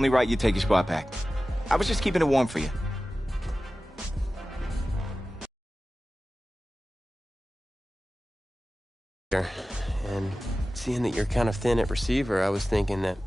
Only right you take your spot back. I was just keeping it warm for you. And seeing that you're kind of thin at receiver, I was thinking that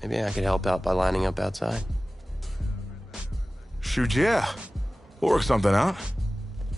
maybe I could help out by lining up outside. Shoot, yeah. We'll work something out.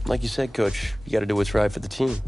Like you said, Coach, you got to do what's right for the team.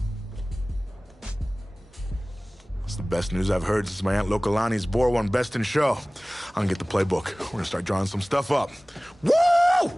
It's the best news I've heard since my Aunt Lokalani's Boar won Best in Show. I'm gonna get the playbook. We're gonna start drawing some stuff up. Woo!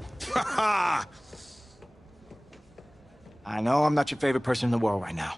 I know I'm not your favorite person in the world right now.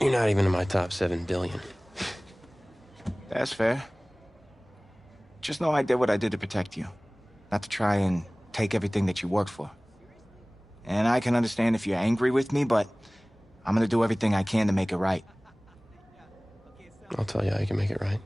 You're not even in my top 7 billion. That's fair. Just know I did what I did to protect you. Not to try and take everything that you worked for. And I can understand if you're angry with me, but I'm gonna do everything I can to make it right. I'll tell you how you can make it right.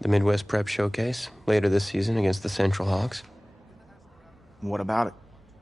The Midwest Prep Showcase, later this season against the Central Hawks. What about it?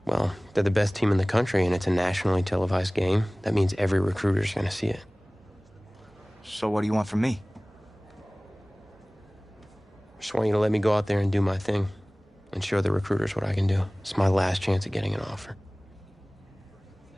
Well, they're the best team in the country, and it's a nationally televised game. That means every recruiter's gonna see it. So what do you want from me? Just want you to let me go out there and do my thing and show the recruiters what I can do. It's my last chance at getting an offer.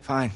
Fine.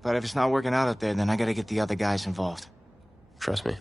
But if it's not working out there, then I gotta get the other guys involved. Trust me.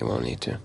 You won't need to.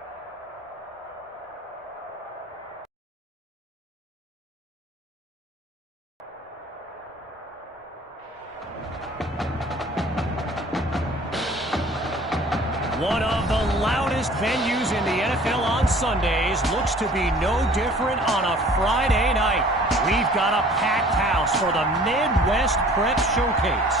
One of the loudest venues in the NFL on Sundays looks to be no different on a Friday night. We've got a packed house for the Midwest Prep Showcase.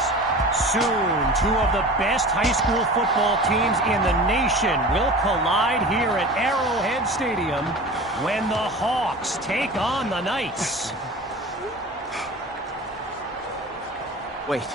Soon, 2 of the best high school football teams in the nation will collide here at Arrowhead Stadium when the Hawks take on the Knights. Wait,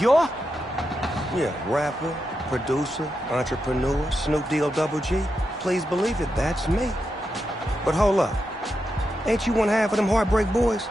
you're? Yeah, rapper, producer, entrepreneur, Snoop D-O Double G. Please believe it, that's me. But hold up. Ain't you one half of them Heartbreak Boys?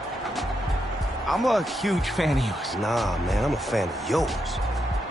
I'm a huge fan of yours. Nah, man, I'm a fan of yours.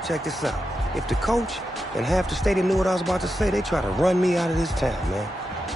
Check this out. If the coach and half the stadium knew what I was about to say, they try to run me out of this town, man.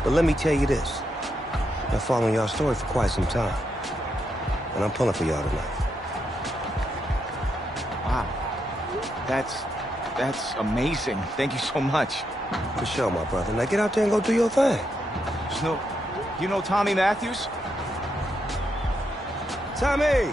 But let me tell you this. Been following y'all story for quite some time. And I'm pulling for y'all tonight. Wow. That's amazing. Thank you so much. For sure, my brother. Now get out there and go do your thing. Snoop, you know Tommy Matthews? Tommy!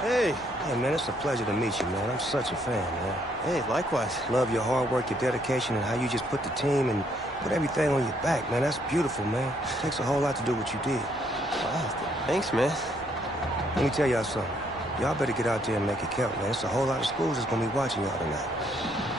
Hey. Hey, man, it's a pleasure to meet you, man. I'm such a fan, man. Hey, likewise. Love your hard work, your dedication, and how you just put the team and put everything on your back, man. That's beautiful, man. It takes a whole lot to do what you did. Wow, thanks, man. Let me tell y'all something. Y'all better get out there and make it count, man. It's a whole lot of schools that's gonna be watching y'all tonight.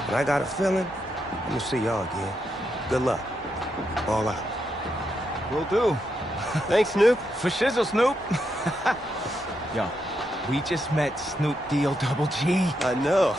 And I got a feeling I'm gonna see y'all again. Good luck. Ball out. Will do. Thanks, Snoop. For shizzle, Snoop. Yo, we just met Snoop D-O Double G. I know.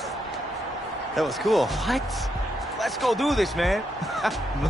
That was cool. What? Let's go do this, man.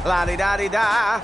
La-di-da-di-da.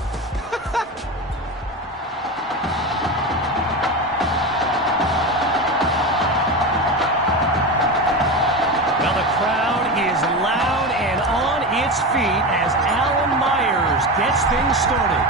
Well, the crowd is loud and on its feet as Alan Myers gets things started.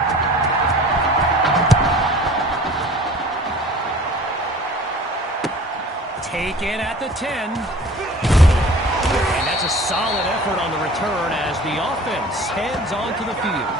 Taken at the 10. And that's a solid effort on the return as the offense heads onto the field.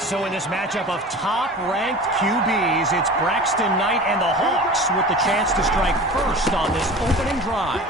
So in this matchup of top-ranked QBs, it's Braxton Knight and the Hawks with the chance to strike first on this opening drive.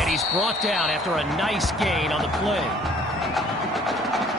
And he's brought down after a nice gain on the play.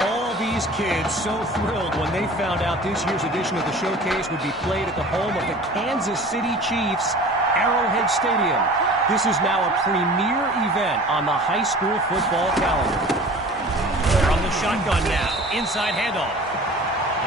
All these kids so thrilled when they found out this year's edition of the Showcase would be played at the home of the Kansas City Chiefs, Arrowhead Stadium. This is now a premier event on the high school football calendar. From the shotgun now, inside handoff.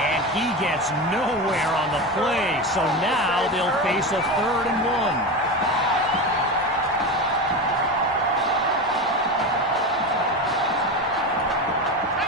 And he gets nowhere on the play, so now they'll face a 3rd and 1.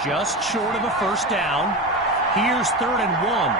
Just short of a first down. Here's 3rd and 1.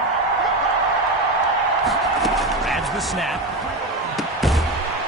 Grabs the snap.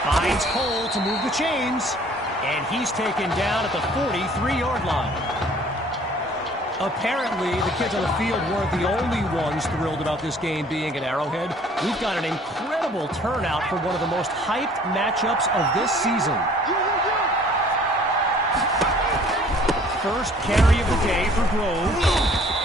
Finds Cole to move the chains. And he's taken down at the 43-yard line. Apparently, the kids on the field weren't the only ones thrilled about this game being at Arrowhead. We've got an incredible turnout for one of the most hyped matchups of this season. First carry of the day for Grove.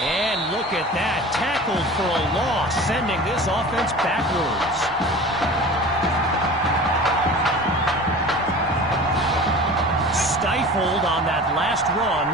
And look at that, tackled for a loss, sending this offense backwards. Stifled on that last run.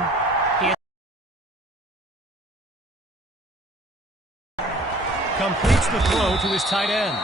Completes the throw to his tight end.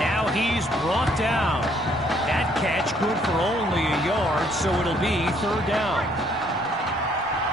Now he's brought down. That catch good for only a yard, so it'll be 3rd down.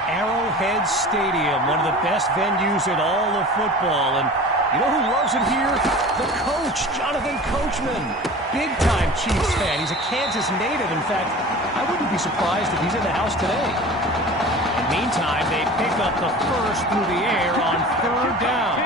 Arrowhead Stadium, one of the best venues in all of football. And you know who loves it here? The coach, Jonathan Coachman. Big-time Chiefs fan. He's a Kansas native. In fact, I wouldn't be surprised if he's in the house today. And meantime, they pick up the first through the air on 3rd down.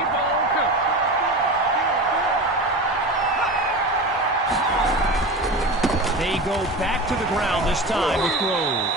They go back to the ground this time with Grove.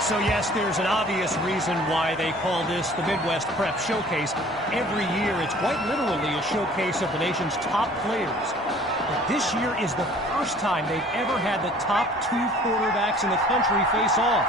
So yes, there's an obvious reason why they call this the Midwest Prep Showcase. Every year, it's quite literally a showcase of the nation's top players. But this year is the first time they've ever had the top 2 quarterbacks in the country face off.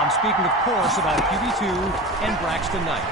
I'm speaking, of course, about QB2 and Braxton Knight.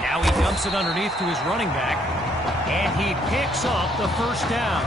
Now he dumps it underneath to his running back, and he picks up the first down.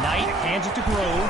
Knight hands it to Grove,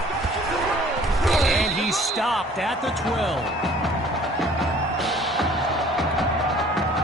and he's stopped at the 12.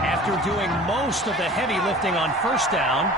After doing most of the heavy lifting on first down,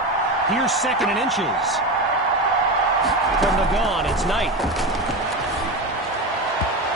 here's 2nd and inches. From the gun, it's Knight.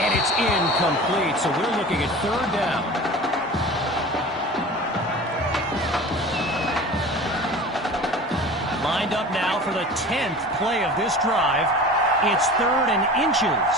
And it's incomplete, so we're looking at 3rd down. Lined up now for the 10th play of this drive. It's 3rd and inches.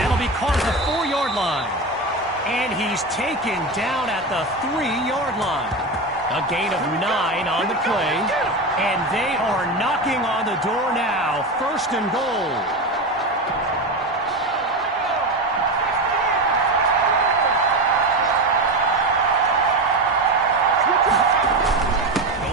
That'll be caught at the 4-yard line. And he's taken down at the 3-yard line. A gain of 9 on the play. And they are knocking on the door now. 1st and goal.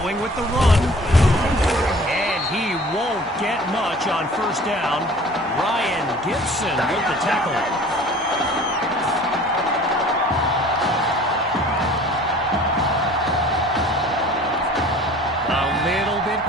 Going with the run. And he won't get much on first down. Ryan Gibson with the tackle.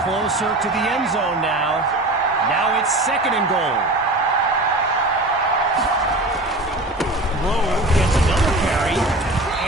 Closer to the end zone now. Now it's 2nd and goal. Grove gets another carry,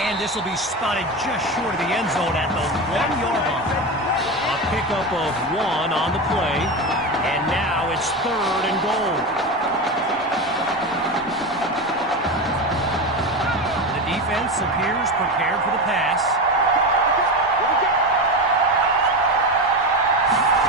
and this will be spotted just short of the end zone at the 1-yard line. A pickup of 1 on the play, and now it's 3rd and goal. The defense appears prepared for the pass.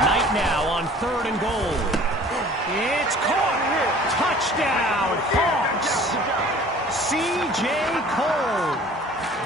Knight now on 3rd and goal. It's caught. Touchdown, Hawks. C.J. Cole,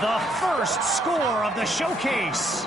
the first score of the showcase.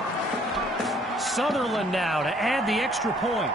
Sutherland now to add the extra point.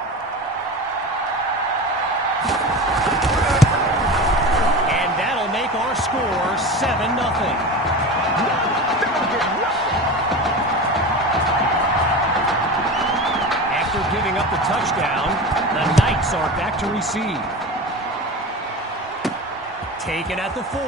And that'll make our score 7-0. Giving up the touchdown, the Knights are back to receive. Taken at the 4.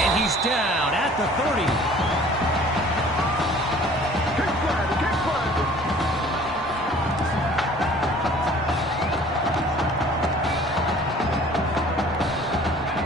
And he's down at the 30.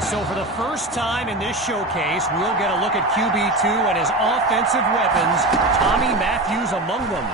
So for the the first time in this showcase, we'll get a look at QB2 and his offensive weapons, Tommy Matthews among them.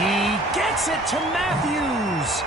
He gets it to Matthews.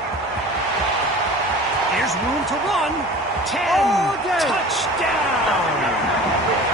There's room to run. 10. Touchdown.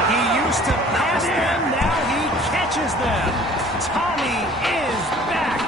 He used to pass them, now he catches them. Tommy is back.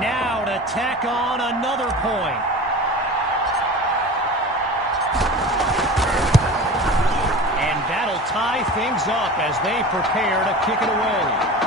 Now to tack on another point. And that'll tie things up as they prepare to kick it away.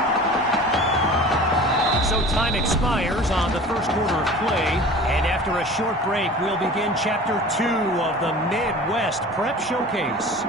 So time expires on the first quarter of play, and after a short break, we'll begin Chapter 2 of the Midwest Prep Showcase.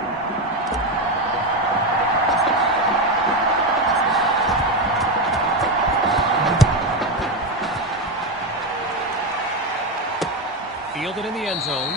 Fielded in the end zone,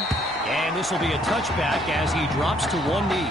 and this will be a touchback as he drops to one knee.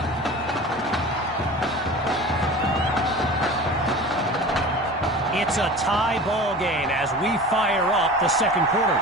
It's a tie ball game as we fire up the second quarter.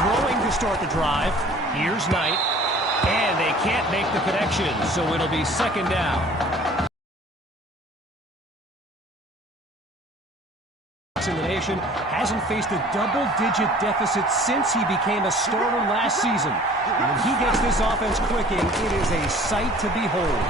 Throwing to start the drive. Here's Knight. And they can't make the connection, so it'll be second down. In the nation hasn't faced a double-digit deficit since he became a starter last season. And when he gets this offense clicking, it is a sight to behold.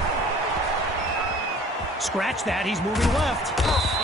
Scratch that, he's moving left.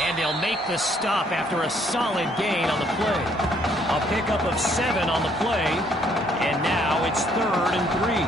And they'll make the stop after a solid gain on the play. A pickup of 7 on the play. And now it's 3rd and 3.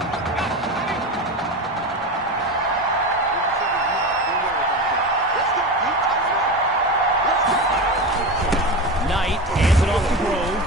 Knight hands it off to Grove.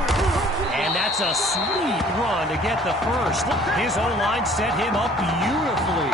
And that's a sweet run to get the first. His O-line set him up beautifully.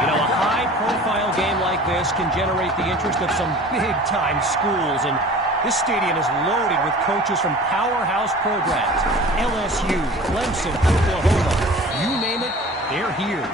You know, a high-profile game like this can generate the interest of some big-time schools, and this stadium is loaded with coaches from powerhouse programs. LSU, Clemson, Oklahoma, you name it, they're here.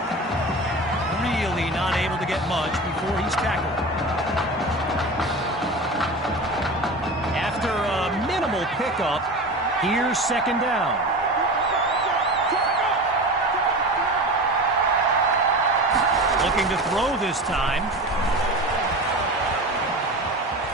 Really not able to get much before he's tackled. After a minimal pickup, here's second down. Looking to throw this time.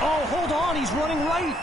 Oh, hold on, he's running right.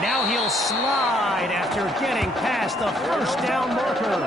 Now he'll slide after getting past the first down marker.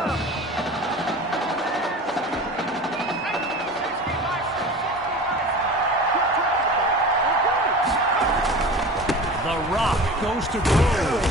The Rock goes to Grove,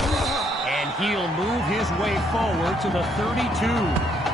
and he'll move his way forward to the 32.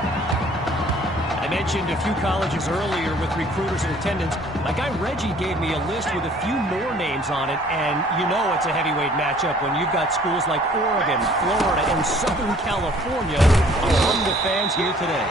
I mentioned a few colleges earlier with recruiters in attendance. My guy Reggie gave me a list with a few more names on it, and you know it's a heavyweight matchup when you've got schools like Oregon, Florida, and Southern California among the fans here today.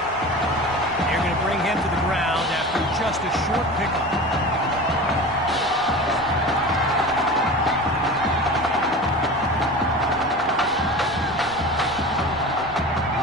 They're going to bring him to the ground after just a short pickup.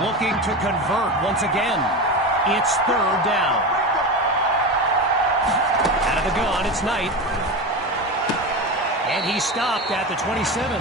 Looking to convert once again. It's 3rd down. Out of the gun, it's Knight. And he stopped at the 27.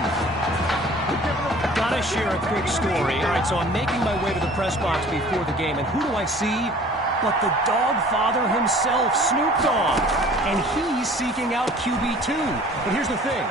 Gotta share a quick story. All right, so I'm making my way to the press box before the game, and who do I see but the dog father himself, Snoop Dogg. And he's seeking out QB2. But here's the thing.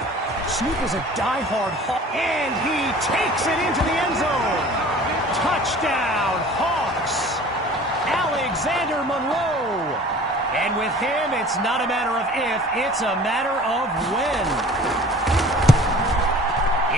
Snoop is a diehard Hawk, and he takes it into the end zone. Touchdown, Hawks. Alexander Monroe. And with him, it's not a matter of if, it's a matter of when.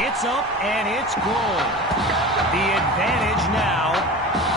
It's up and it's good. The advantage now,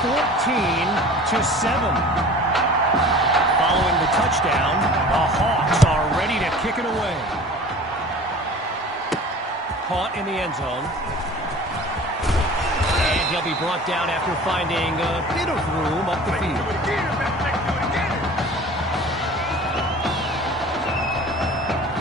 14-7. Following the touchdown, the Hawks are ready to kick it away. Caught in the end zone. And he'll be brought down after finding a bit of room up the field.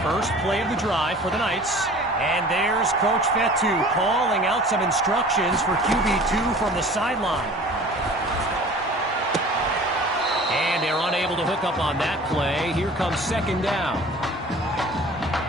First play of the drive for the Knights. And there's Coach Fetu calling out some instructions for QB2 from the sideline. And they're unable to hook up on that play. Here comes second down.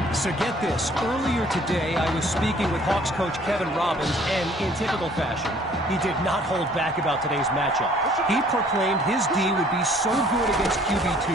So get this, earlier today I was speaking with Hawks coach Kevin Robbins, and in typical fashion, he did not hold back about today's matchup. He proclaimed his D would be so good against QB2,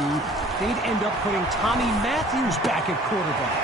they'd end up putting Tommy Matthews back at quarterback.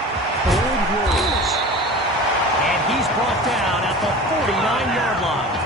Bold words. And he's brought down at the 49-yard line.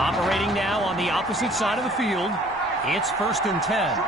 Operating now on the opposite side of the field. It's 1st and 10.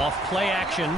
Off play action.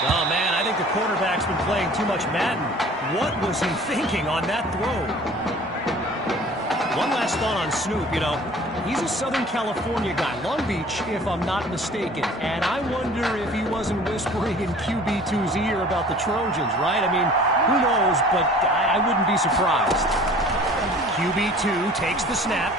Oh, man, I think the quarterback's been playing too much Madden. What was he thinking on that throw? One last thought on Snoop. You know, he's a Southern California guy, Long Beach, if I'm not mistaken. And I wonder if he wasn't whispering in QB2's ear about the Trojans, right? I mean, who knows, but I wouldn't be surprised. QB2 takes the snap.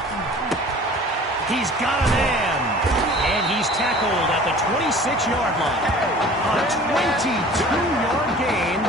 He's got a man. And he's tackled at the 26-yard line. A 22-yard gain.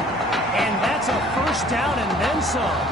And that's a first down and then some.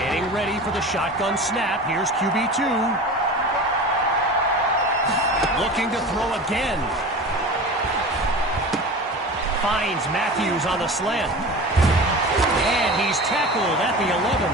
Getting ready for the shotgun snap. Here's QB2. Looking to throw again. Finds Matthews on the slant. And he's tackled at the 11.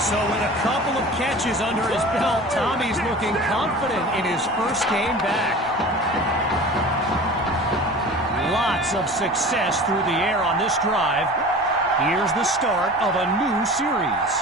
So with a couple of catches under his belt, Tommy's looking confident in his first game back. Lots of success through the air on this drive. Here's the start of a new series.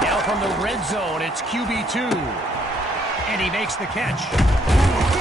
Now from the red zone, it's QB2. And he makes the catch.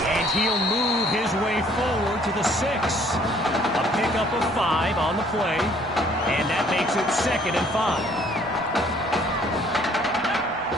And he'll move his way forward to the 6. A pickup of 5 on the play. And that makes it 2nd and 5.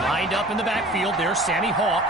Lined up in the backfield, there's Sammy Hawk.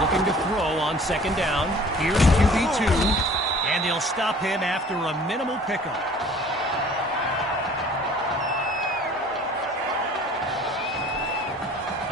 Looking to throw on 2nd down. Here's QB2. And they'll stop him after a minimal pickup.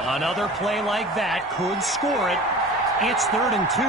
Another play like that could score it. It's 3rd and 2.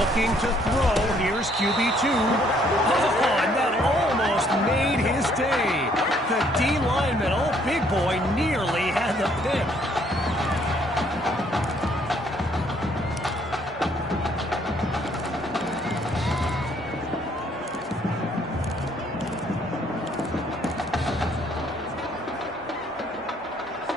Looking to throw. Here's QB2. Oh, and that almost made his day. The D lineman, oh, big boy, nearly had the pick.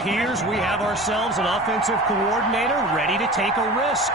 Appears we have ourselves an offensive coordinator ready to take a risk.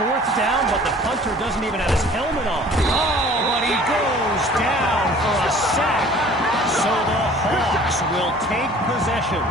4th down, but the punter doesn't even have his helmet on. Oh, but he goes down for a sack. So the Hawks will take possession.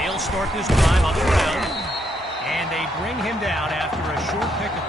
They'll start this drive on the ground. And they bring him down after a short pickup.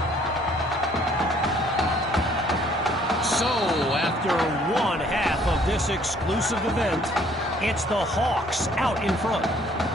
So, after one half of this exclusive event, it's the Hawks out in front.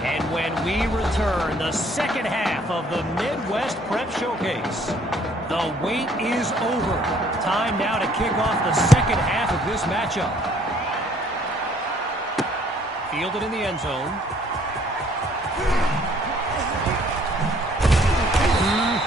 And when we return, the second half of the Midwest Prep Showcase. The wait is over. Time now to kick off the second half of this matchup. Fielded in the end zone.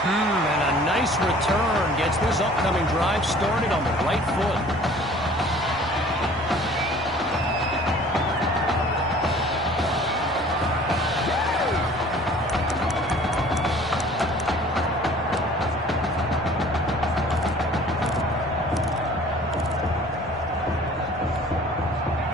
And a nice return gets this upcoming drive started on the right foot.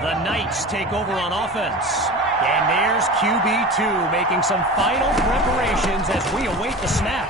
The Knights take over on offense. And there's QB2 making some final preparations as we await the snap.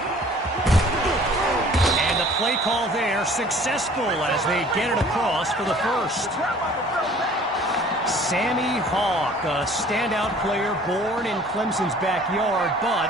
And the play call there successful as they get it across for the first. Sammy Hawk, a standout player born in Clemson's backyard, but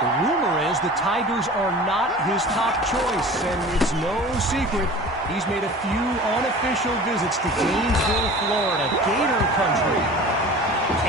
the rumor is the Tigers are not his top choice, and it's no secret he's made a few unofficial visits to Gainesville, Florida, Gator country.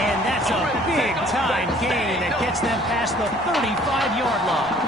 And that's a big-time gain that gets them past the 35-yard line.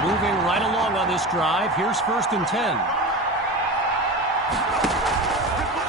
Moving right along on this drive, here's 1st and 10.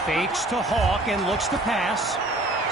Fakes to Hawk and looks to pass.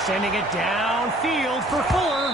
Sending it downfield for Fuller.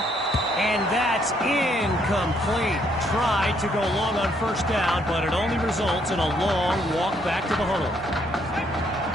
And that's incomplete. Tried to go long on 1st down, but it only results in a long walk back to the huddle.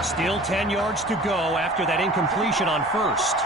Still 10 yards to go after that incompletion on 1st.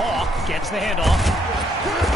Hawk gets the handoff.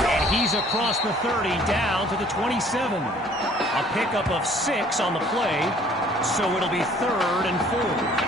And he's across the 30 down to the 27. A pickup of 6 on the play, so it'll be 3rd and 4.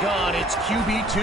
Gun, it's QB2.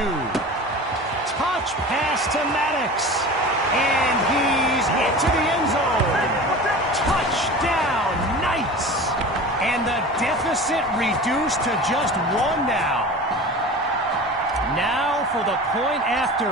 Touch pass to Maddox. And he's hit to the end zone. Touchdown, Knights. And the deficit reduced to just 1 now. Now for the point after.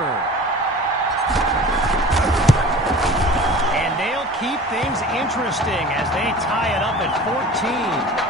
And they'll keep things interesting as they tie it up at 14.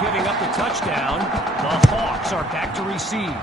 Giving up the touchdown, the Hawks are back to receive.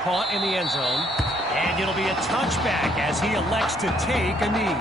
Caught in the end zone, and it'll be a touchback as he elects to take a knee.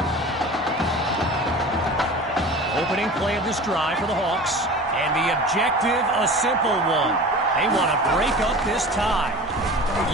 Opening play of this drive for the Hawks, and the objective, a simple one. They want to break up this tie.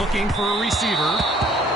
Looking for a receiver,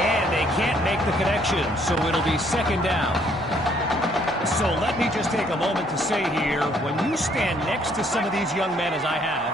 and they can't make the connection, so it'll be 2nd down. So let me just take a moment to say here, when you stand next to some of these young men as I have,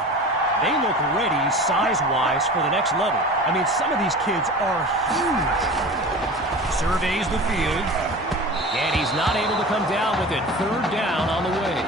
they look ready size-wise for the next level. I mean, some of these kids are huge. Surveys the field, and he's not able to come down with it. 3rd down on the way.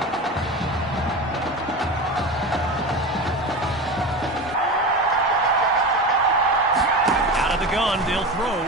Out of the gun, they'll throw.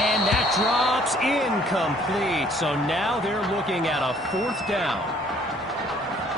And that drops incomplete. So now they're looking at a 4th down.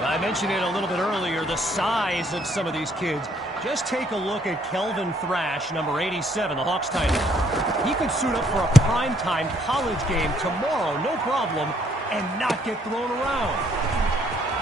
I mentioned it a little bit earlier, the size of some of these kids. Just take a look at Kelvin Thrash, number 87, the Hawks tight end. He could suit up for a primetime college game tomorrow, no problem, and not get thrown around.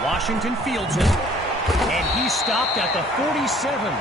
Washington fields it, and he's stopped at the 47.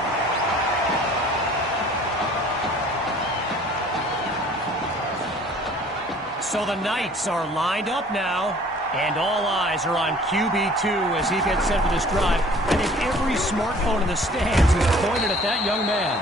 So the Knights are lined up now, and all eyes are on QB2 as he gets set for this drive. I think every smartphone in the stands is pointed at that young man.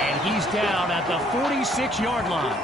And he's down at the 46-yard line.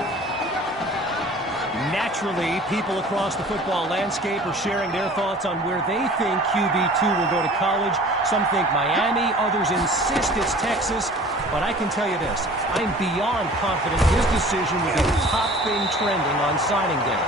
Naturally, people across the football landscape are sharing their thoughts on where they think QB2 will go to college. Some think Miami, others insist it's Texas. But I can tell you this, I'm beyond confident his decision will be the top thing trending on signing day.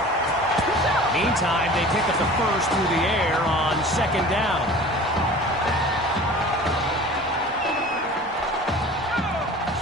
Meantime, they pick up the 1st through the air on 2nd down.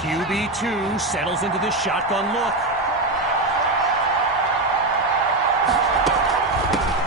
QB2 settles into the shotgun look.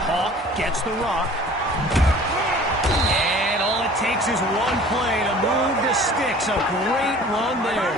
Hawk gets the rock. And all it takes is one play to move the sticks. A great run there.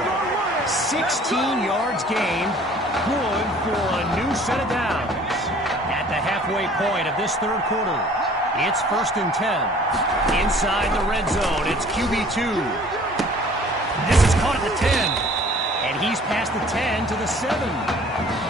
16 yards gained. Good for a new set of downs. At the halfway point of this 3rd quarter, it's 1st and 10. Inside the red zone, it's QB2. This is caught at the 10. And he's past the 10 to the 7.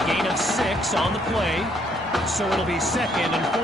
Gain of 6 on the play. So it'll be 2nd and 4.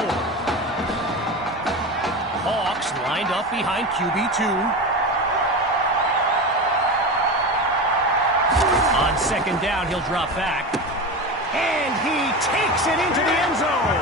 Hawks lined up behind QB2. On 2nd down, he'll drop back. And he takes it into the end zone.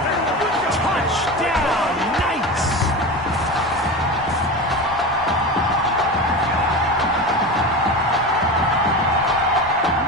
Touchdown, Knights!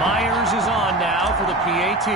Myers is on now for the PAT.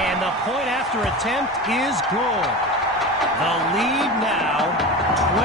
And the point after extra attempt is good. The lead now, 21-14.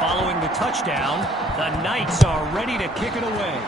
Following the touchdown, the Knights are ready to kick it away.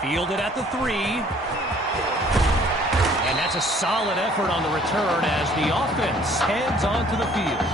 Fielded at the 3. And that's a solid effort on the return as the offense heads onto the field.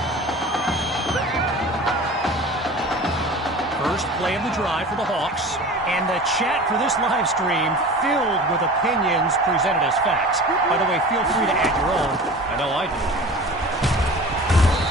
First play of the drive for the Hawks. And the chat for this live stream filled with opinions presented as facts. By the way, feel free to add your own. I know I do.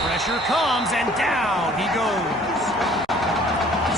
Pressure comes, and down he goes.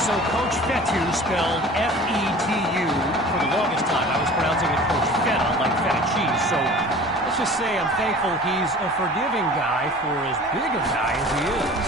So Coach Fetu, spelled F-E-T-U, for the longest time I was pronouncing it Coach Feta, like feta cheese. So let's just say I'm thankful he's a forgiving guy for as big a guy as he is.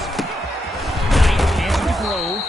Knight hands to Grove.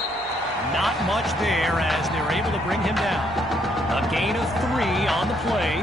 Not much there as they're able to bring him down. A gain of 3 on the play.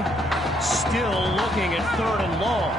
Still looking at 3rd and long.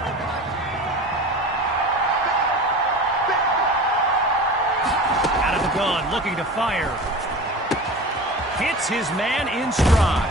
Gun looking to fire. Hits his man in stride.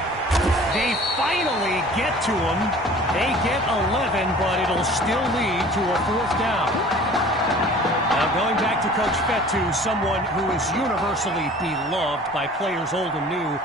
They finally get to him. They get 11, but it'll still lead to a 4th down. Now going back to Coach Fetu, someone who is universally beloved by players old and new,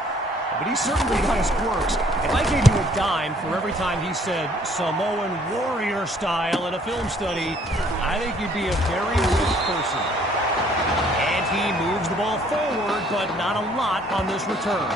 but he's certainly got his quirks. If I gave you a dime for every time he said Samoan warrior style in a film study, I think you'd be a very rich person. He moves the ball forward, but not a lot on this return.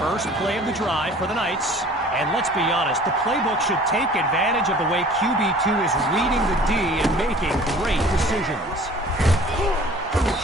First play of the drive for the Knights. And let's be honest, the playbook should take advantage of the way QB2 is reading the D and making great decisions.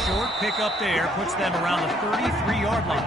Short pickup there puts them around the 33-yard line.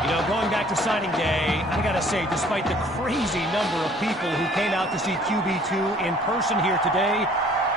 You know, going back to signing day, I gotta say, despite the crazy number of people who came out to see QB2 in person here today,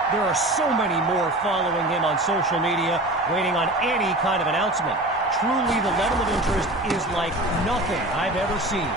there are so many more following him on social media, waiting on any kind of announcement. Truly, the level of interest is like nothing I've ever seen.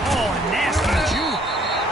Oh, a nasty juke.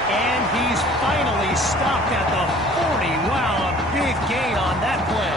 And he's finally stopped at the 40. Wow, a big gain on that play.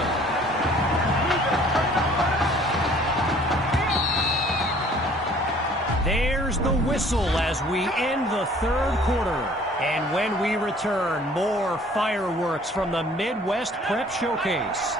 There's the whistle as we end the 3rd quarter. And when we return, more fireworks from the Midwest Prep Showcase.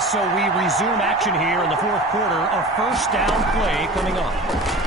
So we resume action here in the 4th quarter. A 1st down play coming up.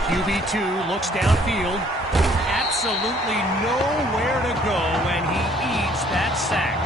QB2 looks downfield. Absolutely nowhere to go, and he eats that sack.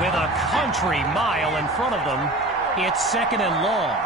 With a country mile in front of them, it's 2nd and long.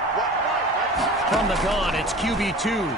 From the gun, it's QB2.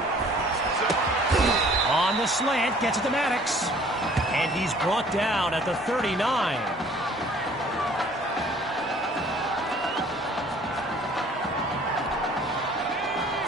On the slant, gets it to Maddox. And he's brought down at the 39.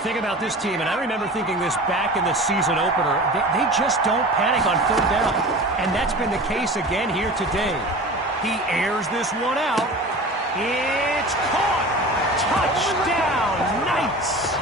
Think about this team, and I remember thinking this back in the season opener. They just don't panic on 3rd down. And that's been the case again here today. He airs this one out. It's caught. Touchdown, Knights.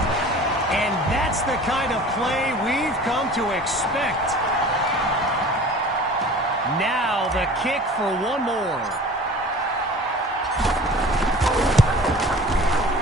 And that's the kind of play we've come to expect. Now the kick for one more.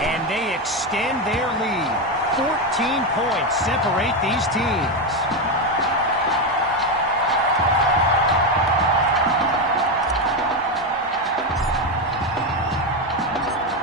And they extend their lead. 14 points separate these teams.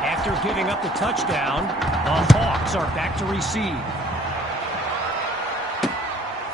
After giving up the touchdown, the Hawks are back to receive.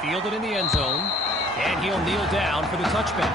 Fielded in the end zone. And he'll kneel down for the touchback.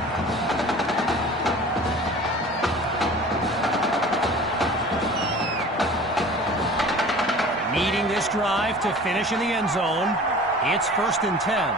Needing this drive to finish in the end zone, it's 1st and 10.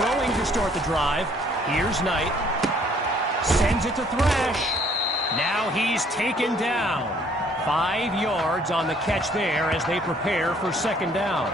Throwing to start the drive, here's Knight. Sends it to Thrash. Now he's taken down. 5 yards on the catch there as they prepare for 2nd down.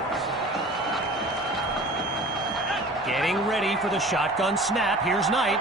Getting ready for the shotgun snap. Here's Knight.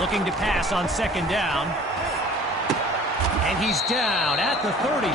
Looking to pass on second down. And he's down at the 30.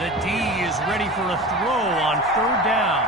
The D is ready for a throw on third down.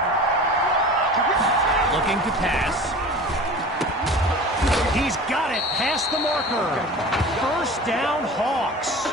Looking to pass. He's got it past the marker. First down, Hawks.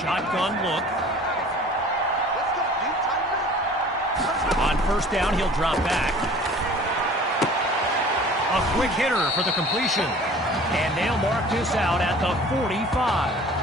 Shotgun look. On first down, he'll drop back. A quick hitter for the completion. And they'll mark this out at the 45.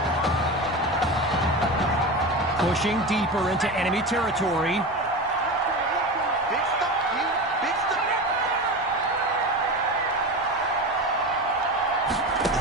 Pushing deeper into enemy territory.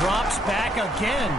Drops back again.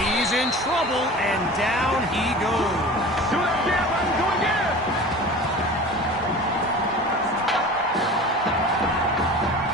He's in trouble, and down he goes. Do it again, buddy, do it again.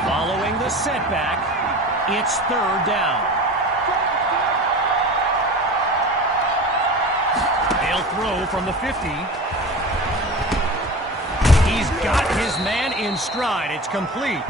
Following the setback, it's third down. They'll throw from the 50. He's got his man in stride. It's complete.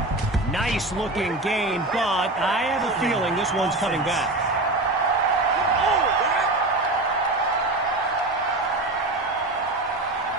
Nice looking gain, but I have a feeling this one's coming back.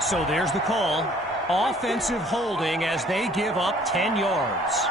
So there's the call. Offensive holding as they give up 10 yards.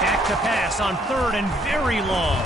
Back to pass on third and very long.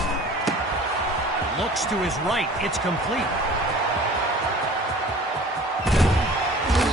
Looks to his right. It's complete.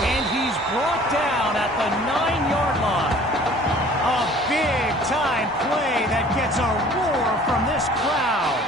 And he's brought down at the 9-yard line. A big-time play that gets a roar from this crowd.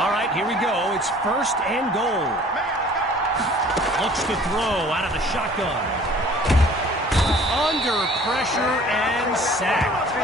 All right, here we go. It's first and goal. Looks to throw out of the shotgun. Under pressure and sacked.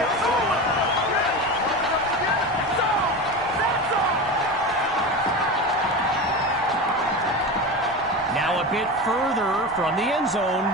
Now a bit further from the end zone.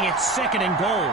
It's second and goal.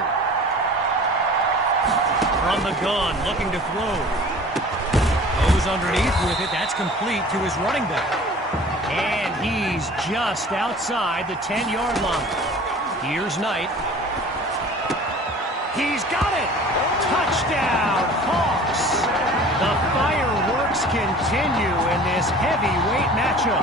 From the gun, looking to throw. Goes underneath with it. That's complete to his running back. And he's just outside the 10-yard line. Here's Knight. He's got it! Touchdown, Hawks! The fireworks continue in this heavyweight matchup.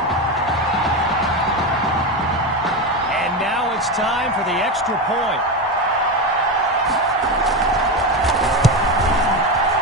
And now it's time for the extra point.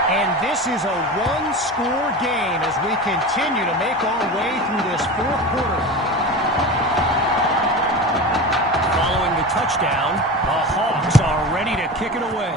And this is a one-score game as we continue to make our way through this fourth quarter. Following the touchdown, the Hawks are ready to kick it away.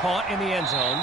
Caught in the end zone.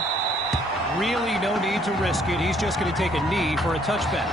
Really no need to risk it. He's just going to take a knee for a touchback.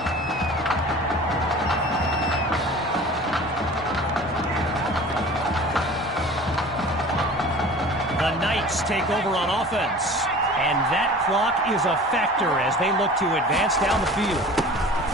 The Knights take over on offense. And that clock is a factor as they look to advance down the field.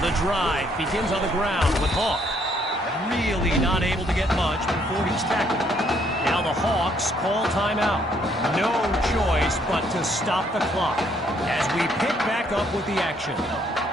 The drive begins on the ground with Hawk. Really not able to get much before he's tackled. Now the Hawks call timeout. No choice but to stop the clock as we pick back up with the action.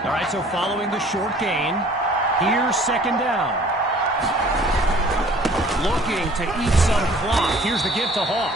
All right, so following the short gain, here's second down. Looking to eat some clock. Here's the give to Hawk.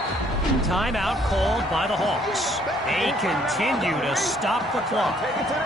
Timeout called by the Hawks. They continue to stop the clock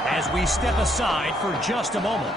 as we step aside for just a moment.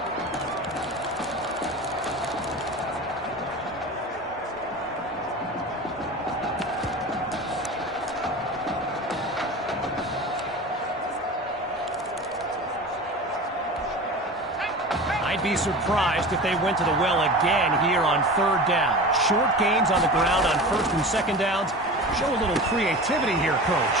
I'd be surprised if they went to the well again here on third down. Short gains on the ground on first and second downs. Show a little creativity here, Coach.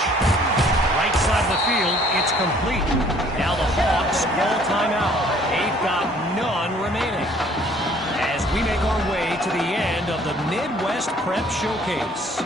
Right side of the field, it's complete. Now the Hawks call timeout. They've got none remaining. As we make our way to the end of the Midwest Prep Showcase.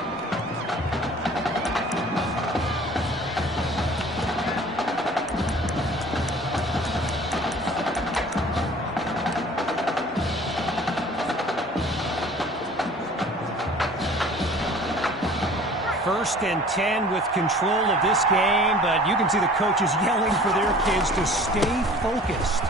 1st and 10 with control of this game, but you can see the coaches yelling for their kids to stay focused.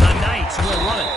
The Knights will run it,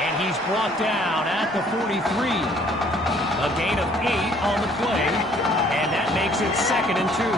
and he's brought down at the 43. A gain of 8 on the play, and that makes it 2nd and 2.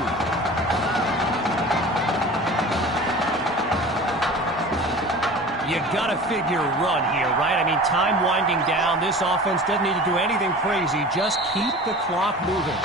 You gotta figure run here, right? I mean, time winding down. This offense doesn't need to do anything crazy. Just keep the clock moving.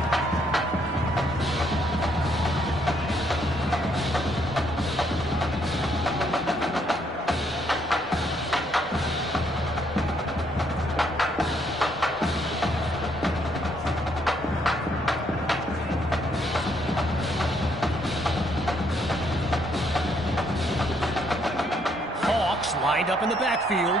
Lined up in the backfield.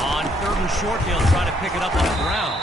On 3rd and short, they'll try to pick it up on the ground.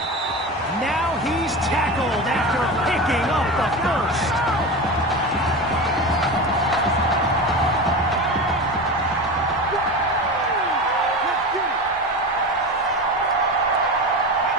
Now he's tackled after picking up the first.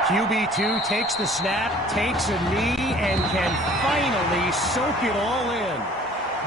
QB2 takes the snap, takes a knee, and can finally soak it all in.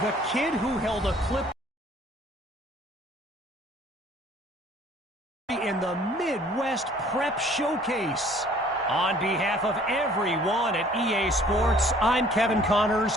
The kid who held a clip in the Midwest Prep Showcase. On behalf of everyone at EA Sports, I'm Kevin Connors.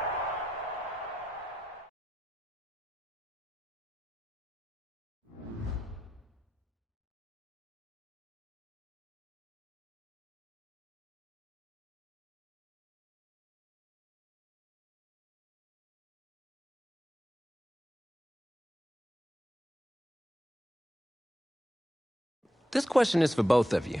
This question is for both of you.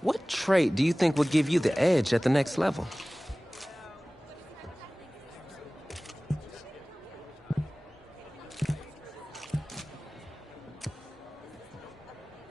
What trait do you think will give you the edge at the next level?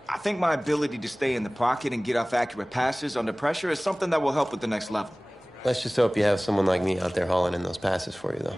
I think my ability to stay in the pocket and get off accurate passes under pressure is something that will help with the next level. Let's just hope you have someone like me out there hauling in those passes for you, though.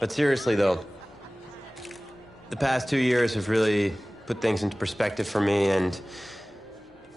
But seriously, though, the past 2 years have really put things into perspective for me, and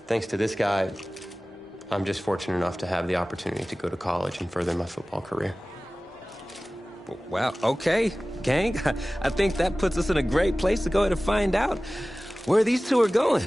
thanks to this guy, I'm just fortunate enough to have the opportunity to go to college and further my football career. Well, okay, gang. I think that puts us in a great place to go ahead and find out where these two are going.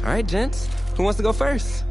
All right, gents, who wants to go first?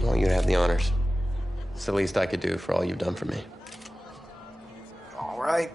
I want you to have the honors. It's the least I could do for all you've done for me. All right.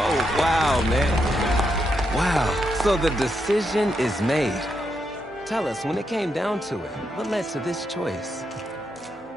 Oh, wow, man. Wow. So the decision is made. Tell us, when it came down to it, what led to this choice?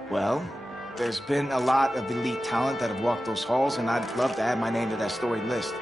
Well, there's been a lot of elite talent that have walked those halls, and I'd love to add my name to that storied list.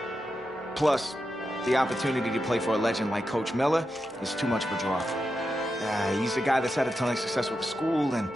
Plus, the opportunity to play for a legend like Coach Miller is too much of a draw. He's a guy that's had a ton of success with the school, and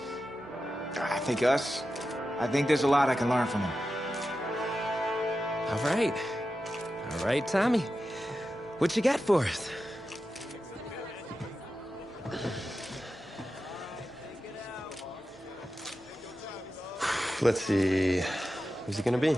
I think there's a lot I can learn from him. All right. All right, Tommy. What you got for us? Let's see. Who's it gonna be?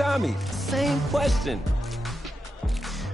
Tommy. Same question.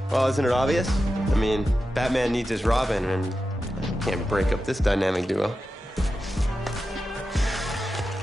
Well, isn't it obvious? I mean, Batman needs his Robin, and I can't break up this dynamic duo.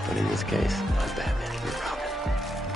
But in this case, I'm Batman and you're Robin.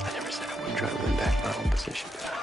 I never said I wouldn't try to win back my own position, did I?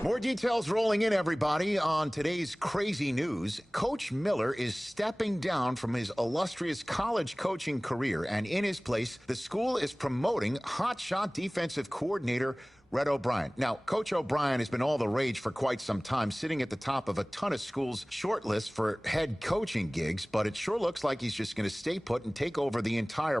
More details rolling in, everybody, on today's crazy news. Coach Miller is stepping down from his illustrious college coaching career, and in his place, the school is promoting hotshot defensive coordinator Red O'Brien. Now, Coach O'Brien has been all the rage for quite some time, sitting at the top of a ton of schools' shortlists for head coaching gigs, but it sure looks like he's just going to stay put and take over the entire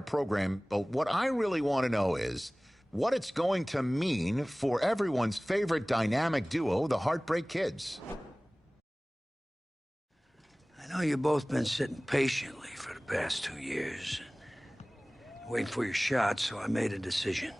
program. But what I really want to know is what it's going to mean for everyone's favorite dynamic duo, the Heartbreak Kids. I know you've both been sitting patiently for the past 2 years, waiting for your shot, so I made a decision.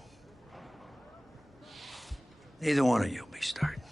Neither one of you will be starting.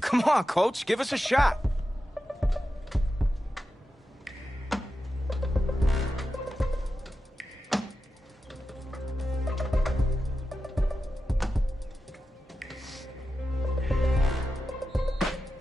Come on, Coach. Give us a shot.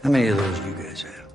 How many of those do you guys have?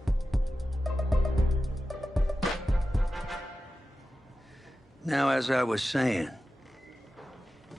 Now, as I was saying,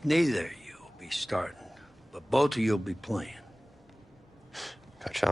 neither of you will be starting, but both of you will be playing. Coach,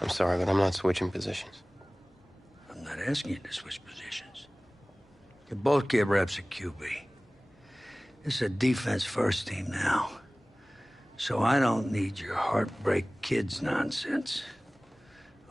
I'm sorry, but I'm not switching positions. I'm not asking you to switch positions. You both get reps at QB. It's a defense-first team now, so I don't need your Heartbreak Kids nonsense.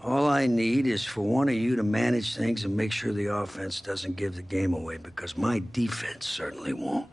All I need is for one of you to manage things and make sure the offense doesn't give the game away, because my defense certainly won't.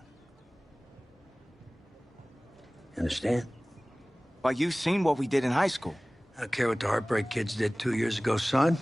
Understand? Well, you've seen what we did in high school. I don't care what the Heartbreak Kids did 2 years ago, son.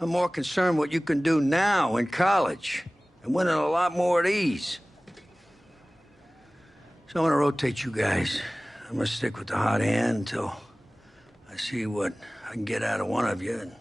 I'm more concerned what you can do now in college and winning a lot more at ease. So I'm gonna rotate you guys. I'm gonna stick with the hot hand until I see what I can get out of one of you. And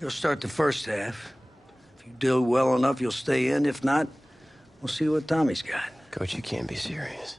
you'll start the first half. If you do well enough, you'll stay in. If not, we'll see what Tommy's got. Coach, you can't be serious.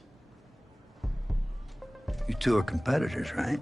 You two are competitors, right?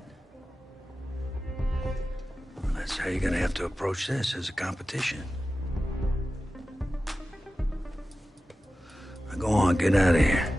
Well, that's how you're gonna have to approach this, as a competition. Now go on, get out of here.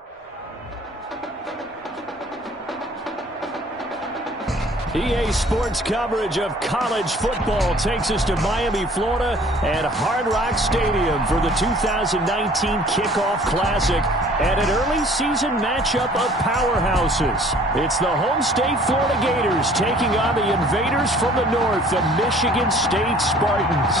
EA Sports coverage of college football takes us to Miami, Florida, and Hard Rock Stadium for the 2019 Kickoff Classic and an early season matchup of powerhouses. It's the home state Florida Gators taking on the invaders from the north, the Michigan State Spartans.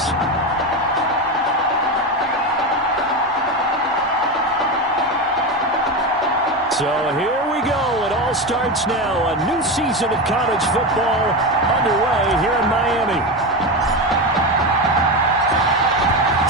So here we go. It all starts now. A new season of college football underway here in Miami.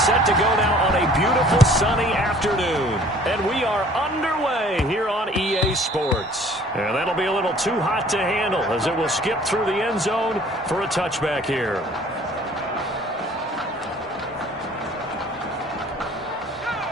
Set to go now on a beautiful sunny afternoon. And we are underway here on EA Sports. And that'll be a little too hot to handle as it will skip through the end zone for a touchback here.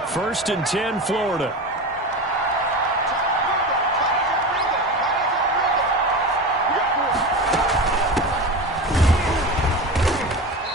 First and 10, Florida.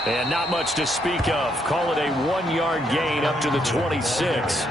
And not much to speak of. Call it a 1-yard gain up to the 26.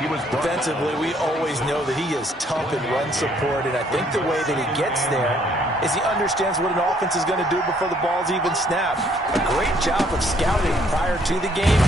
Defensively, we always know that he is tough in run support, and I think the way that he gets there is he understands what an offense is going to do before the ball's even snapped. A great job of scouting prior to the game,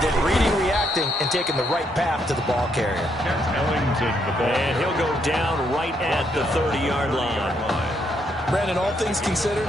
then reading, reacting, and taking the right path to the ball carrier. And he'll go down right at the 30-yard line. Brandon, all things considered,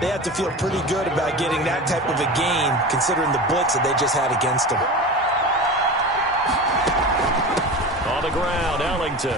they have to feel pretty good about getting that type of a gain considering the blitz that they just had against them. On the ground, Ellington.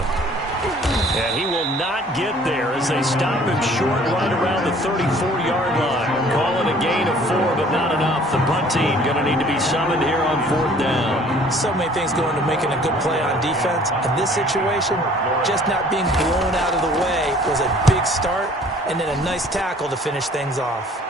And he will not get there as they stop him short right around the 34-yard line. Call it a gain of 4, but not enough. The punt team going to need to be summoned here on 4th down. So many things go into making a good play on defense. In this situation, just not being blown out of the way was a big start, and then a nice tackle to finish things off.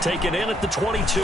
Taken in at the 22.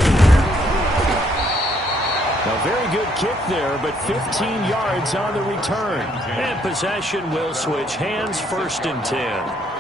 A very good kick there, but 15 yards on the return. And possession will switch hands, 1st and 10.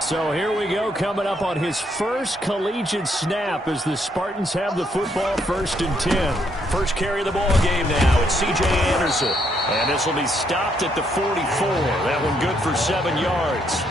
So here we go, coming up on his first collegiate snap as the Spartans have the football, 1st and 10. First carry of the ball game now. It's C.J. Anderson. And this will be stopped at the 44. That one good for 7 yards.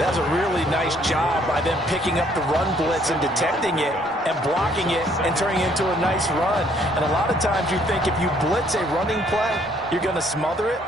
That's a really nice job by them picking up the run blitz and detecting it and blocking it and turning it into a nice run. And a lot of times you think if you blitz a running play, you're going to smother it.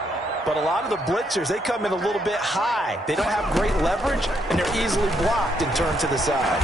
But a lot of the blitzers, they come in a little bit high. They don't have great leverage, and they're easily blocked and turned to the side.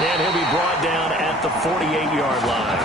And he'll be brought down at the 48-yard line.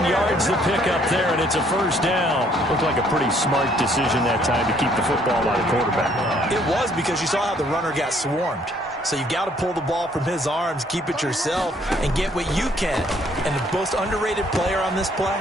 9 yards to pick up there, and it's a 1st down. Looked like a pretty smart decision that time to keep the football by the quarterback. It was, because you saw how the runner got swarmed. So you've got to pull the ball from his arms, keep it yourself, and get what you can. And the most underrated player on this play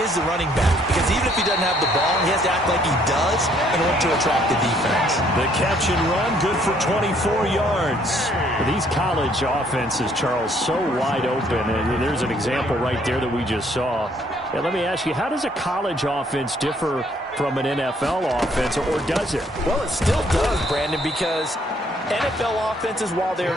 is the running back, because even if he doesn't have the ball, he has to act like he does in order to attract the defense. The catch and run, good for 24 yards. These college offenses, Charles, so wide open, and there's an example right there that we just saw. And let me ask you, how does a college offense differ from an NFL offense, or does it? Well, it still does, Brandon, because NFL offenses, while they're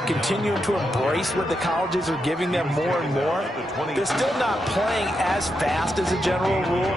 continuing to embrace what the colleges are giving them more and more, they're still not playing as fast as a general rule.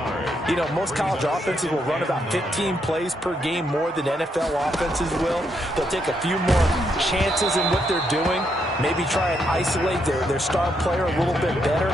You know, most college offenses will run about 15 plays per game more than NFL offenses will. They'll take a few more chances in what they're doing, maybe try and isolate their star player a little bit better.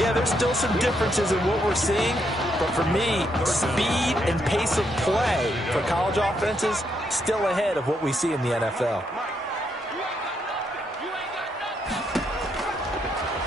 Yeah, there's still some differences in what we're seeing, but for me, speed and pace of play for college offenses still ahead of what we see in the NFL.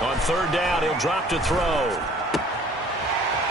On 3rd down, he'll drop to throw.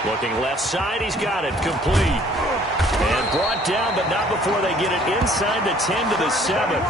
Looking left side, he's got it, complete. And brought down, but not before they get it inside the 10 to the 7.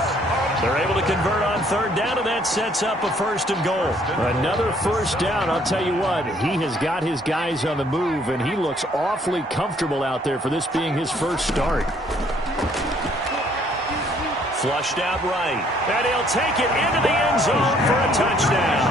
They're able to convert on 3rd down, and that sets up a 1st and goal. Another 1st down. I'll tell you what, he has got his guys on the move, and he looks awfully comfortable out there for this being his first start. Flushed out right, and he'll take it into the end zone for a touchdown.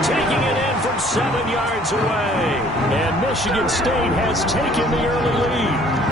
Taking it in from 7 yards away, and Michigan State has taken the early lead.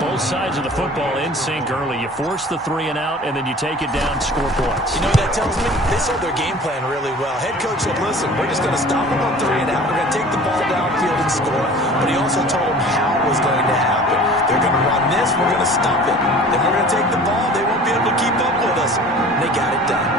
Both sides of the football in sync early. You force the 3 and out, and then you take it down, score points. You know what that tells me? They saw their game plan really well. Head coach said, listen, we're just going to stop them on 3 and out. We're going to take the ball downfield and score. But he also told them how it was going to happen. They're going to run this. We're going to stop it. Then we're going to take the ball. They won't be able to keep up with us. And they got it done.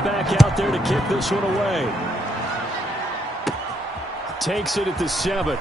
Back out there to kick this one away. Takes it at the 7.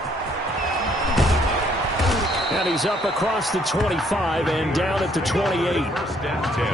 And he's up across the 25 and down at the 28. First down 10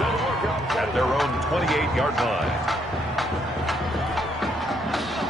at their own 28-yard line.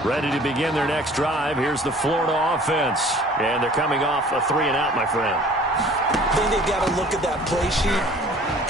Ready to begin their next drive. Here's the Florida offense. And they're coming off a 3 and out, my friend. I think they've got to look at that play sheet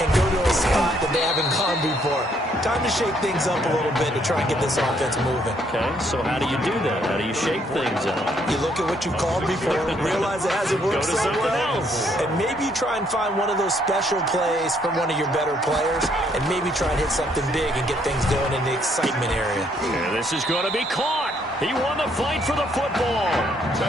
and go to a spot that they haven't gone before. Time to shake things up a little bit to try and get this offense moving. Okay, so how do you do that? How do you shake things up? You look at what you called before, realize it hasn't worked so well, else. and maybe you try and find one of those special plays from one of your better players, and maybe try and hit something big and get things going in the excitement area. Yeah, this is going to be caught. He won the fight for the football.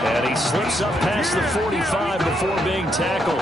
And he slips up past the 45 before being tackled.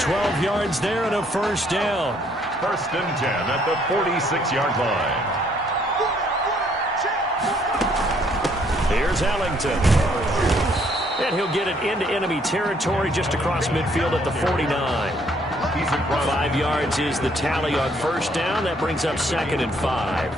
12 yards there and a 1st down. 1st and 10 at the 46-yard line. Here's Ellington. And he'll get it into enemy territory just across midfield at the 49. 5 yards is the tally on first down. That brings up 2nd and 5.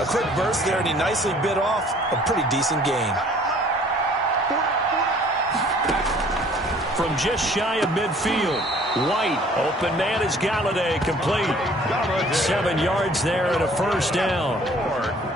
A quick burst there, and he nicely bit off a pretty decent gain. From just shy of midfield, White, open man is Galladay, complete. 7 yards there and a first down.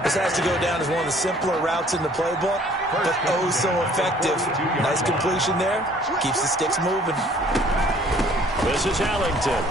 This has to go down as one of the simpler routes in the playbook, but oh so effective. Nice completion there. Keeps the sticks moving. This is Ellington.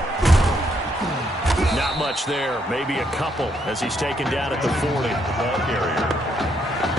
Not much there. Maybe a couple as he's taken down at the 40. Ball carrier.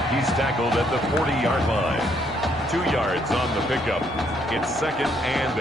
He's tackled at the 40-yard line. 2 yards on the pickup. It's 2nd and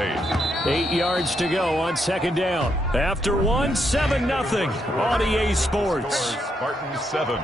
8. 8 yards to go on 2nd down. After 1, 7-0 on EA Sports. Spartans 7,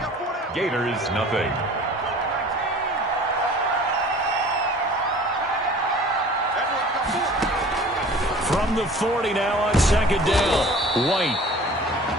Gators nothing. From the 40 now on 2nd down. White.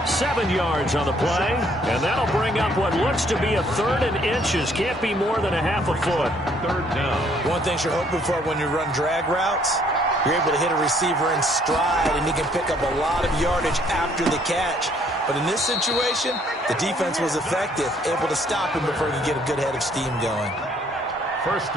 7 yards on the play, and that'll bring up what looks to be a 3rd and inches. Can't be more than a half a foot. 3rd down. One thing you're hoping for when you run drag routes, you're able to hit a receiver in stride, and he can pick up a lot of yardage after the catch. But in this situation, the defense was effective, able to stop him before he could get a good head of steam going.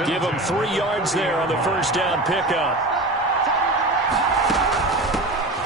Give him 3 yards there on the first down pickup.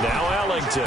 Now Ellington.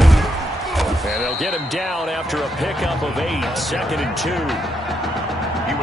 And they'll get him down after a pickup of 8, 2nd and 2.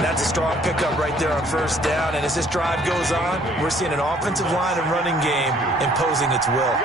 That's a strong pickup right there on first down. And as this drive goes on, we're seeing an offensive line and running game imposing its will.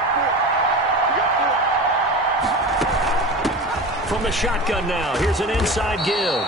From the shotgun now, here's an inside give.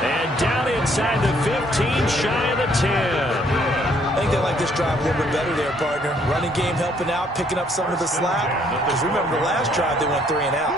And down inside the 15, shy of the 10. I think they like this drive a little bit better there, partner. Running game helping out, picking up some of the slack. Because remember, the last drive they went 3 and out.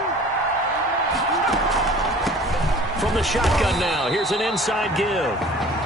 From the shotgun now, here's an inside give.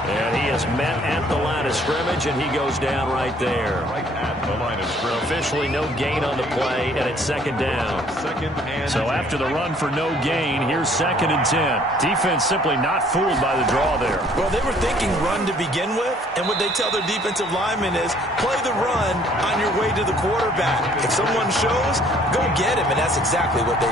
And he is met at the line of scrimmage, and he goes down right there. Right at the line of scrimmage. Officially no gain on the play, and it's 2nd down. 2nd and So 10. after the run for no gain, here's 2nd and 10. Defense simply not fooled by the draw there. Well, they were thinking run to begin with, and what they tell their defensive linemen is play the run on your way to the quarterback. If someone shows, go get him, and that's exactly what they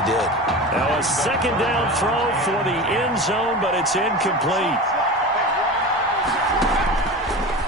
did. Now a 2nd down throw for the end zone, but it's incomplete.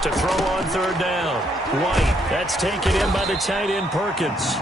To throw on 3rd down. White, that's taken in by the tight end Perkins.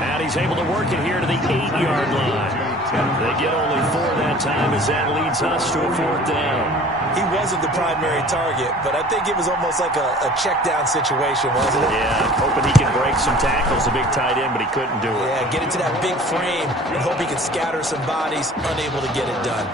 And he's able to work it here to the 8-yard line. They get only 4 that time as that leads us to a 4th down. He wasn't the primary target, but I think it was almost like a check down situation, wasn't it? Yeah, hoping he can break some tackles, a big tight end, but he couldn't do it. Yeah, get into that big frame and hope he can scatter some bodies, unable to get it done.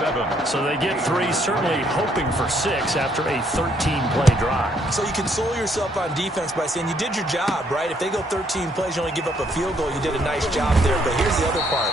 7. So they get 3, certainly hoping for 6 after a 13-play drive. So you console yourself on defense by saying you did your job, right? If they go 13 plays, you only give up a field goal, you did a nice job there. But here's the other part.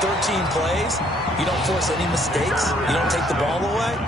13 plays, you don't force any mistakes, you don't take the ball away.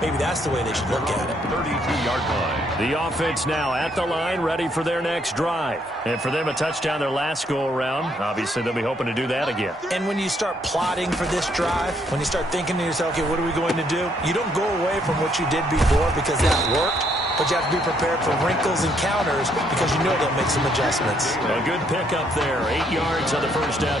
Maybe that's the way they should look at it. 32-yard line. The offense now at the line, ready for their next drive. And for them, a touchdown their last go-around. Obviously, they'll be hoping to do that again. And when you start plotting for this drive, when you start thinking to yourself, okay, what are we going to do? You don't go away from what you did before because that worked. But you have to be prepared for wrinkles and counters because you know they'll make some adjustments. A good pickup there. 8 yards on the first down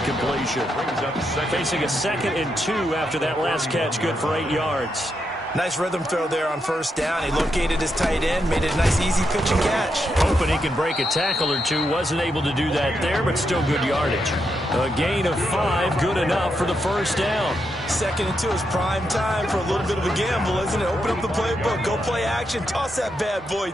completion. Brings up 2nd. Facing a 2nd and 2 after that last catch. Good for 8 yards. Nice rhythm throw there on first down. He located his tight end, made it a nice easy pitch and catch. Hoping he can break a tackle or two. Wasn't able to do that there, but still good yardage. A gain of 5, good enough for the first down. 2nd and 2 is prime time for a little bit of a gamble, isn't it? Open up the playbook, go play action, toss that bad boy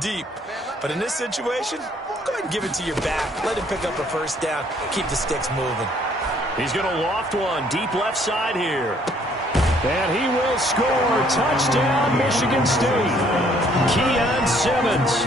deep. But in this situation, go ahead and give it to your back. Let him pick up a first down, keep the sticks moving. He's going to loft one deep left side here. And he will score. Touchdown, Michigan State. Keon Simmons,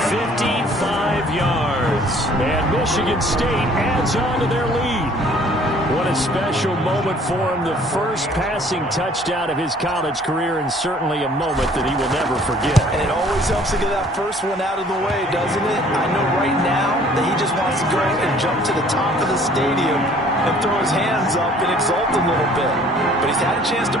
55 yards. And Michigan State adds on to their lead. What a special moment for him. The first passing touchdown of his college career, and certainly a moment that he will never forget. And it always helps to get that first one out of the way, doesn't it? I know right now that he just wants to go and jump to the top of the stadium and throw his hands up and exult a little bit. But he's had a chance to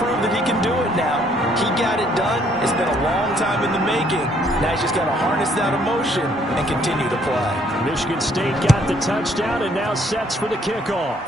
prove that he can do it now. He got it done. It's been a long time in the making. Now he's just got to harness that emotion and continue to play. Michigan State got the touchdown and now sets for the kickoff.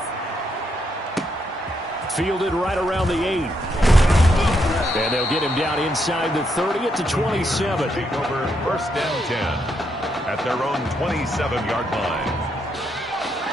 Fielded right around the 8. And they'll get him down inside the 30 at the 27. Take over 1st and 10 at their own 27-yard line.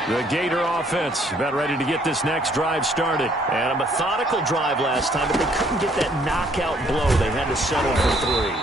The Gator offense about ready to get this next drive started. And a methodical drive last time, but they couldn't get that knockout blow. They had to settle for 3.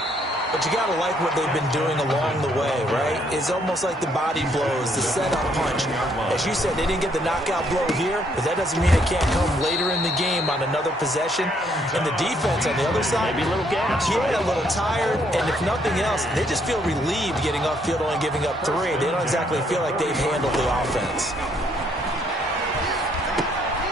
But you got to like what they've been doing along the way, right? It's almost like the body blows, the setup punch. As you said, they didn't get the knockout blow here, but that doesn't mean it can't come later in the game on another possession. And the defense on the other side, maybe a little gas. Yeah, a little tired. And if nothing else, they just feel relieved getting upfield, only giving up 3. They don't exactly feel like they've handled the offense.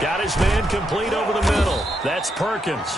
Got his man complete over the middle. That's Perkins.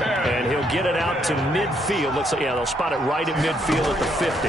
And he'll get it out to midfield. Looks like, yeah, they'll spot it right at midfield at the 50.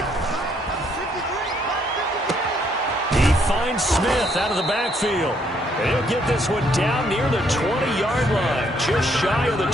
He finds Smith out of the backfield. And he'll get this one down near the 20-yard line, just shy of the 20.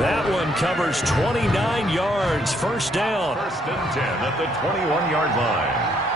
That one covers 29 yards. First down. 1st and 10 at the 21-yard line.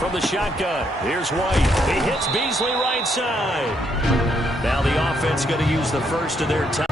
From the shotgun, here's White. He hits Beasley right side. Now the offense going to use the first of their time.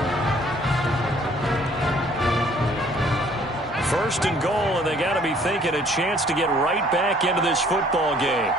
1st and goal, and they got to be thinking a chance to get right back into this football game.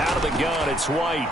Out of the gun, it's White.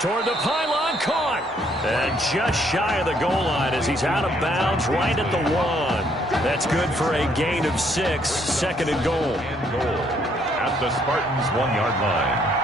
Toward the pylon, caught. And just shy of the goal line as he's out of bounds right at the 1. That's good for a gain of 6. 2nd and goal. At the Spartans' 1-yard line.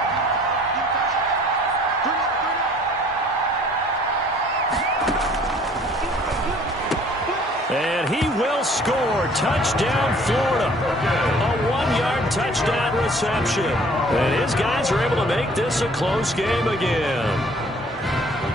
And he will score. Touchdown, Florida. A 1-yard touchdown reception. And his guys are able to make this a close game again.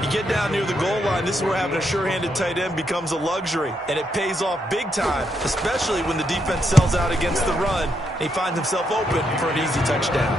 You get down near the goal line, this is where having a sure-handed tight end becomes a luxury, and it pays off big time, especially when the defense sells out against the run, and he finds himself open for an easy touchdown.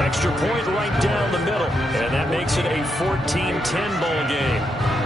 Extra point right down the middle, and that makes it a 14-10 ball game.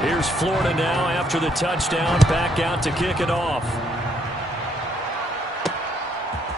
Here's Florida now after the touchdown, back out to kick it off.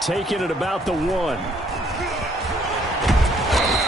Taking it about the 1.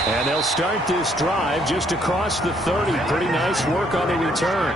And they'll start this drive just across the 30. Pretty nice work on the return.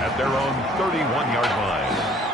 At their own 31-yard line.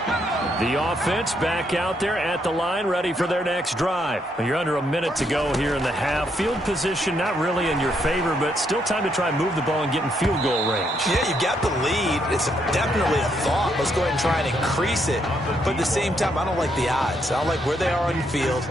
The offense back out there at the line, ready for their next drive. You're under a minute to go here in the half. Field position not really in your favor, but still time to try and move the ball and get in field goal range. Yeah, you got the lead. It's definitely a thought. Let's go ahead and try and increase it. But at the same time, I don't like the odds. I don't like where they are on the field.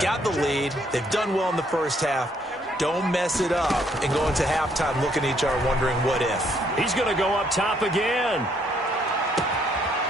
Got the lead. They've done well in the first half. Don't mess it up and go into halftime looking at each other wondering what if. He's going to go up top again.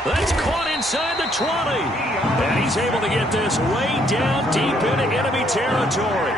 That's caught inside the 20. And he's able to get this way down deep into enemy territory.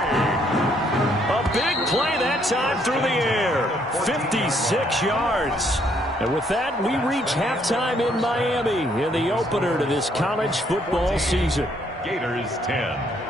A big play that time through the air. 56 yards. And with that, we reach halftime in Miami in the opener to this college football season. Gators 10.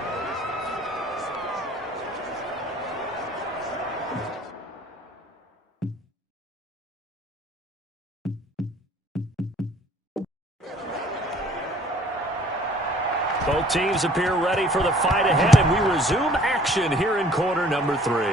Both teams appear ready for the fight ahead, and we resume action here in quarter number 3.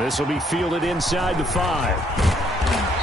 This will be fielded inside the 5.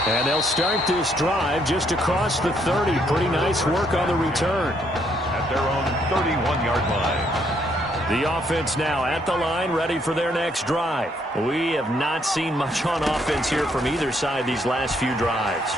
And they'll start this drive just across the 30. Pretty nice work on the return. At their own 31-yard line. The offense now at the line, ready for their next drive. We have not seen much on offense here from either side these last few drives.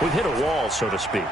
We've hit a wall, so to speak.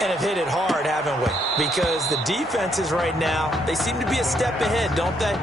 And have hit it hard, haven't we? Because the defenses right now, they seem to be a step ahead, don't they?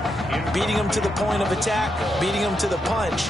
Beating them to the point of attack, beating them to the punch.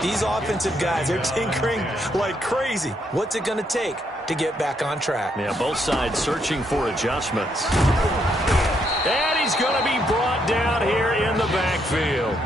These offensive guys, they're tinkering like crazy. What's it going to take to get back on track? Yeah, both sides searching for adjustments. And he's going to be brought down here in the backfield.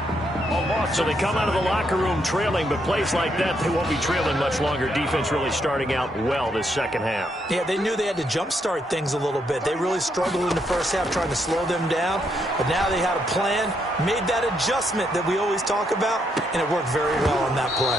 A loss So they come out of the locker room trailing, but plays like that, they won't be trailing much longer. Defense really starting out well this second half. Yeah, they knew they had to jumpstart things a little bit. They really struggled in the first half trying to slow them down, but now they had a plan, made that adjustment that we always talk about, and it worked very well on that play.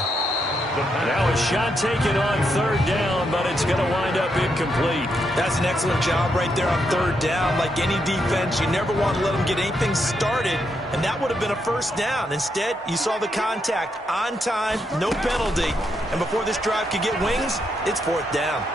Now a shot taken on third down, but it's going to wind up incomplete. That's an excellent job right there on third down. Like any defense, you never want to let them get anything started, and that would have been a first down. Instead, you saw the contact on time, no penalty, and before this drive could get wings, it's fourth down.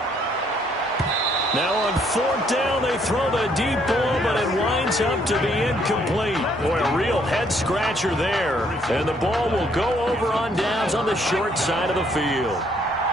Now on fourth down, they throw the deep ball, but it winds up to be incomplete. Boy, a real head-scratcher there. And the ball will go over on downs on the short side of the field.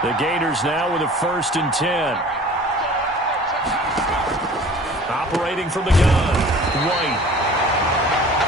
The Gators now with a 1st and 10. Operating from the gun, White.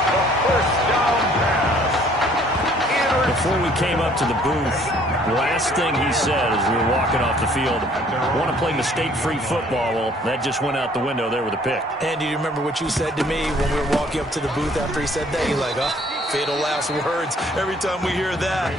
The first down pass. Before we came up to the booth, last thing he said as we were walking off the field, want to play mistake-free football. Well, that just went out the window there with a pick. And do you remember what you said to me when we were walking up to the booth after he said that? You're like, oh, fatal last words. Every time we hear that,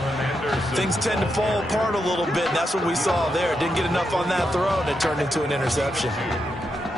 things tend to fall apart a little bit, and that's what we saw there. Didn't get enough on that throw, and it turned into an interception.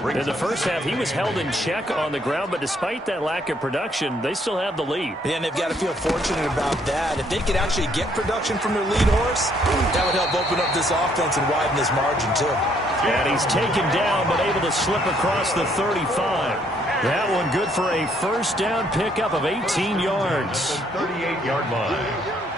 In the first half, he was held in check on the ground, but despite that lack of production, they still have the lead. Yeah, and they've got to feel fortunate about that. If they could actually get production from their lead horse, that would help open up this offense and widen this margin, too. And he's taken down, but able to slip across the 35. That one good for a first down pickup of 18 yards. 38-yard line.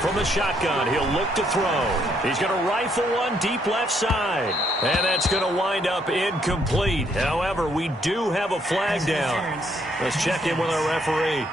From the shotgun, he'll look to throw. He's going to rifle one deep left side. And that's going to wind up incomplete. However, we do have a flag down. Let's check in with our referee.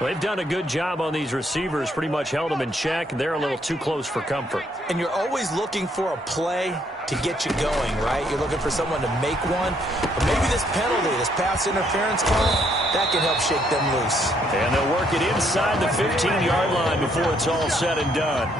They've done a good job on these receivers, pretty much held them in check. They're a little too close for comfort. And you're always looking for a play to get you going, right? You're looking for someone to make one. But maybe this penalty, this pass interference call, that can help shake them loose. And they'll work it inside the 15-yard line before it's all said and done.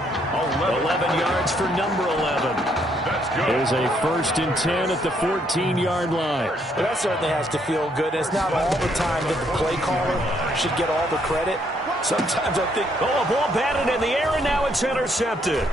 11 yards for number 11. That's good. There's a 1st and 10 at the 14-yard line. Well, that certainly has to feel good. It's not all the time that the play caller should get all the credit. Sometimes I think, oh, a ball batted in the air, and now it's intercepted.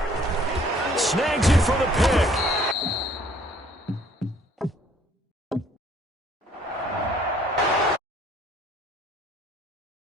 Snags it for the pick.